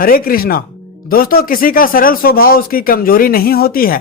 हरे कृष्णा। दोस्तों, किसी का सरल स्वभाव उसकी कमजोरी नहीं होती है।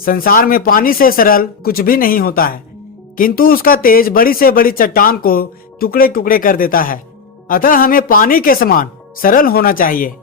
संसार में पानी से सरल कुछ भी नहीं होता है, किंतु उसका तेज बड़ी से बड़ी चट्टान को टुकड़े टुकड़े कर देता है। अतः हमें पानी के समान सरल होना चाहिए,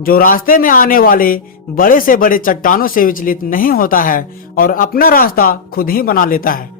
जो रास्ते में आने वाले बड़े से बड़े चट्टानों से विचलित नहीं होता है और अपना रास्ता खुद ही बना लेता है।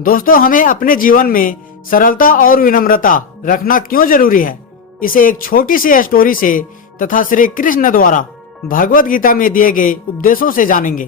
दोस्तों, हमें अपने जीवन में सरलता और विनम्रता रखना क्यों जरूरी है, इसे एक छोटी सी स्टोरी से तथा श्री कृष्ण द्वारा भगवत गीता में दिए गए उपदेशों से जानेंगे।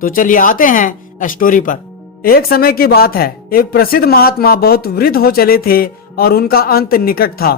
तो चलिए आते हैं स्टोरी पर। एक समय की बात है, एक प्रसिद्ध महात्मा बहुत वृद्ध हो चले थे और उनका अंत निकट था।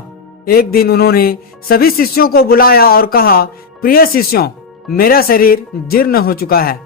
एक दिन उन्होंने सभी शिष्यों को बुलाया और कहा, प्रिय शिष्यों, मेरा शरीर जीर्ण हो चुका है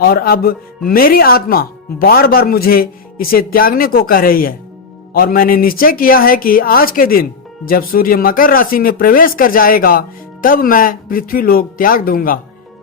और अब मेरी आत्मा बार बार मुझे इसे त्यागने को कह रही है, और मैंने निश्चय किया है कि आज के दिन जब सूर्य मकर राशि में प्रवेश कर जाएगा तब मैं पृथ्वी लोक त्याग दूंगा।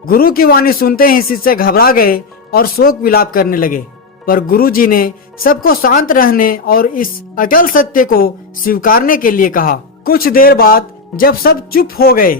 गुरु की वाणी सुनते ही शिष्य घबरा गए और शोक विलाप करने लगे, पर गुरु जी ने सबको शांत रहने और इस अटल सत्य को स्वीकारने के लिए कहा। कुछ देर बाद जब सब चुप हो गए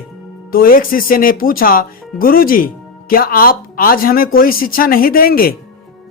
तो एक शिष्य ने पूछा, गुरु जी, क्या आप आज हमें कोई शिक्षा नहीं देंगे?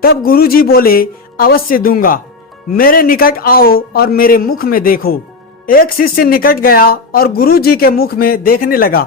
तब गुरु जी बोले, अवश्य दूंगा, मेरे निकट आओ और मेरे मुख में देखो। एक शिष्य निकट गया और गुरु जी के मुख में देखने लगा।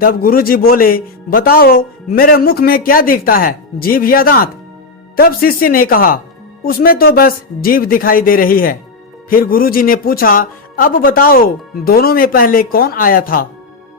तब गुरु जी बोले, बताओ मेरे मुख में क्या दिखता है, जीभ या दांत? तब शिष्य ने कहा, उसमें तो बस जीभ दिखाई दे रही है। फिर गुरु जी ने पूछा, अब बताओ दोनों में पहले कौन आया था?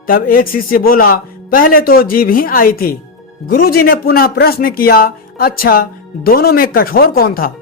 तब एक शिष्य बोला, पहले तो जीभ ही आई थी। गुरु जी ने पुनः प्रश्न किया, अच्छा दोनों में कठोर कौन था?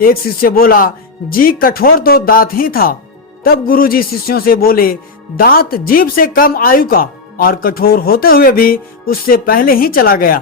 एक शिष्य बोला, जी कठोर तो दांत ही था। तब गुरु जी शिष्यों से बोले, दांत जीभ से कम आयु का और कठोर होते हुए भी उससे पहले ही चला गया,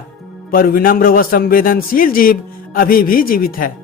पर विनम्र व संवेदनशील जीभ अभी भी जीवित है।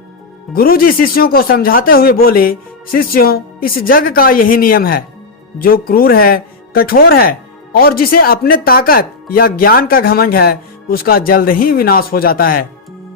गुरु जी शिष्यों को समझाते हुए बोले, शिष्यों, इस जग का यही नियम है, जो क्रूर है, कठोर है और जिसे अपने ताकत या ज्ञान का घमंड है, उसका जल्द ही विनाश हो जाता है।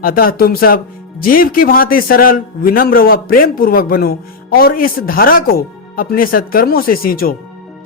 अतः तुम सब जीव की भांति सरल, विनम्र व प्रेम पूर्वक बनो और इस धारा को अपने सत्कर्मों से सींचो।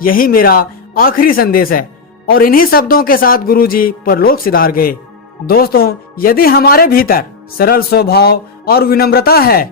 यही मेरा आखिरी संदेश है। और इन्हीं शब्दों के साथ गुरुजी परलोक सिधार गए। दोस्तों, यदि हमारे भीतर सरल स्वभाव और विनम्रता है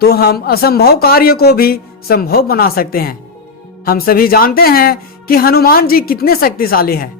तो हम असंभव कार्य को भी संभव बना सकते हैं। हम सभी जानते हैं कि हनुमान जी कितने शक्तिशाली हैं,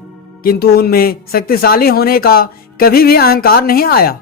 किंतु उनमें शक्तिशाली होने का कभी भी अहंकार नहीं आया।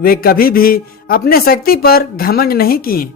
वे कभी भी अपने शक्ति पर घमंड नहीं किए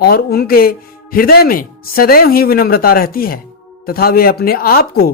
और उनके हृदय में सदैव ही विनम्रता रहती है तथा वे अपने आप को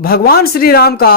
भगवान श्री राम का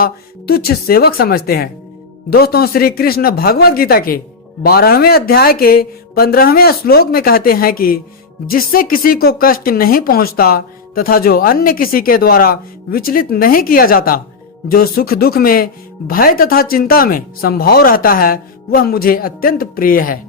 तुच्छ सेवक समझते हैं। दोस्तों, श्री कृष्ण भगवत गीता के 12वें अध्याय के 15वें श्लोक में कहते हैं कि जिससे किसी को कष्ट नहीं पहुंचता तथा जो अन्य किसी के द्वारा विचलित नहीं किया जाता, जो सुख दुख में, भय तथा चिंता में संभाव रहता है, वह मुझे अत्यंत प्रिय है।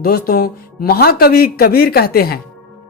दोस्तों, महाकवि कबीर कहते हैं,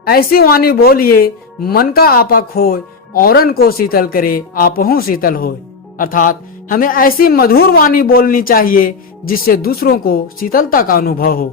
ऐसी वाणी बोलिए मन का आपा खोए, औरन को शीतल करे आपहु शीतल होए। अर्थात हमें ऐसी मधुर वाणी बोलनी चाहिए जिससे दूसरों को शीतलता का अनुभव हो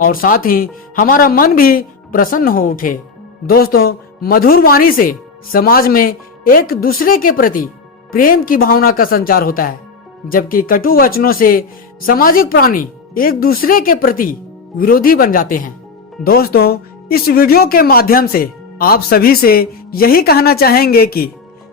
और साथ ही हमारा मन भी प्रसन्न हो उठे। दोस्तों, मधुर वाणी से समाज में एक दूसरे के प्रति प्रेम की भावना का संचार होता है, जबकि कटु वचनों से सामाजिक प्राणी एक दूसरे के प्रति विरोधी बन जाते हैं। दोस्तों, इस वीडियो के माध्यम से आप सभी से यही कहना चाहेंगे कि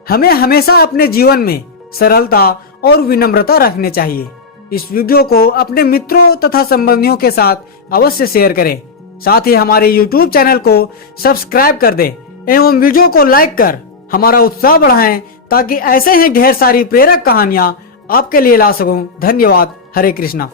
हमें हमेशा अपने जीवन में सरलता और विनम्रता रखने चाहिए। इस वीडियो को अपने मित्रों तथा संबंधियों के साथ अवश्य शेयर करें। साथ ही हमारे YouTube चैनल को सब्सक्राइब कर दें एवं वीडियो को लाइक कर हमारा उत्साह बढ़ाएं, ताकि ऐसे ही ढेर सारी प्रेरक कहानियां आपके लिए ला सकूं। धन्यवाद। हरे कृष्णा।